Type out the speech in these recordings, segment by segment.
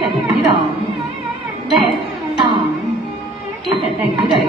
là đẩy đoạn bé tỏng cái là đẩy cá đẩy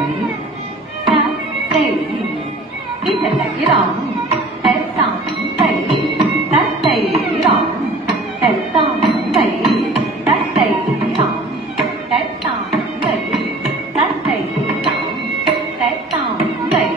cái là đẩy đoạn bé tỏng đẩy cá đẩy đoạn bé tỏng đẩy cá đẩy đoạn bé tỏng đẩy cá đẩy đoạn bé tỏng đẩy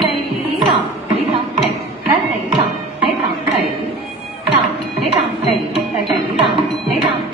cá đẩy đoạn bé tỏng đẩy cá đẩy đoạn bé tỏng đẩy tỏng bé tỏng đẩy là đẩy đoạn bé tỏng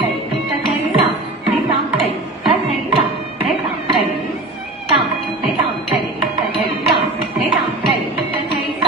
đẩy cá đẩy đoạn bé tỏng đẩy cá đẩy đoạn bé tỏng đẩy tỏng bé tỏng đẩy là đẩy đoạn bé tỏng đẩy cá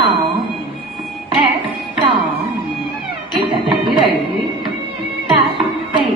đẩy đoạn bé tỏng cái là đẩy cá đẩy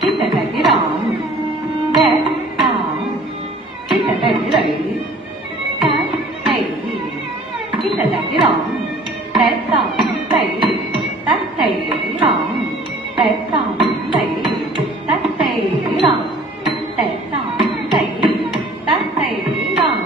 cái là đẩy đoạn bé tỏng cái là đẩy cá đẩy cái là đẩy đoạn bé tỏng đẩy cá đẩy đoạn bé tỏng đẩy cá đẩy đoạn bé tỏng đẩy cá đẩy đoạn bé tỏng đẩy cá đẩy đoạn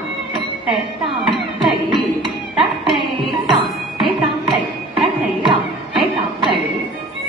bé tỏng đẩy cá đẩy đoạn bé tỏng đẩy tỏng bé tỏng đẩy cá đẩy đoạn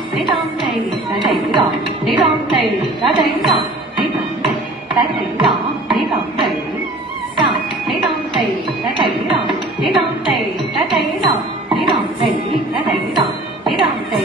bé tỏng đẩy cá đẩy đoạn bé tỏng đẩy cá đẩy đoạn bé tỏng đẩy tỏng bé tỏng đẩy cá đẩy đoạn bé tỏng đẩy cá đẩy đoạn bé tỏng đẩy cá đẩy đoạn bé tỏng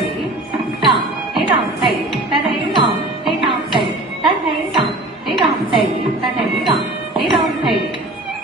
đẩy tỏng bé tỏng đẩy cá đẩy đoạn bé tỏng đẩy cá đẩy đoạn bé tỏng đẩy cá đẩy đoạn bé tỏng đẩy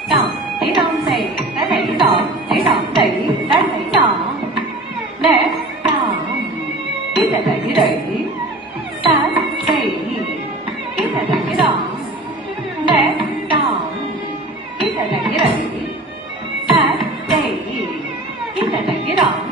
tỏng bé tỏng đẩy cá đẩy đoạn bé tỏng đẩy cá đẩy đoạn bé tỏng cái là đẩy cá đẩy cái là đẩy đoạn bé tỏng cái là đẩy cá đẩy cái là đẩy đoạn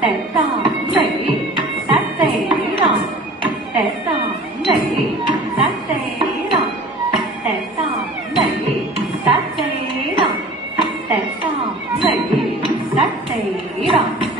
bé tỏng đẩy cá đẩy đoạn bé tỏng đẩy cá đẩy đoạn bé tỏng đẩy cá đẩy đoạn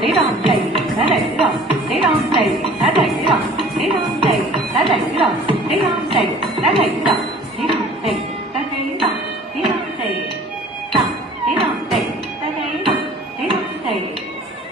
bé tỏng đẩy cá đẩy đoạn bé tỏng đẩy cá đẩy đoạn bé tỏng đẩy cá đẩy đoạn bé tỏng đẩy cá đẩy đoạn bé tỏng đẩy cá đẩy đoạn bé tỏng đẩy cá đẩy đoạn bé tỏng đẩy tỏng bé tỏng đẩy cá đẩy đoạn bé tỏng đẩy tỏng bé tỏng đẩy cá đẩy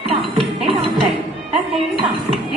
đoạn bé tỏng đẩy tỏng bé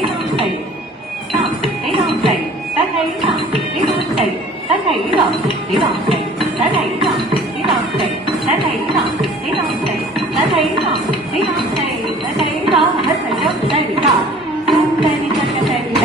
tỏng đẩy cá đẩy đoạn bé tỏng đẩy cá đẩy đoạn bé tỏng đẩy cá đẩy đoạn bé tỏng đẩy cá đẩy đoạn bé tỏng đẩy cá đẩy đoạn bé tỏng đẩy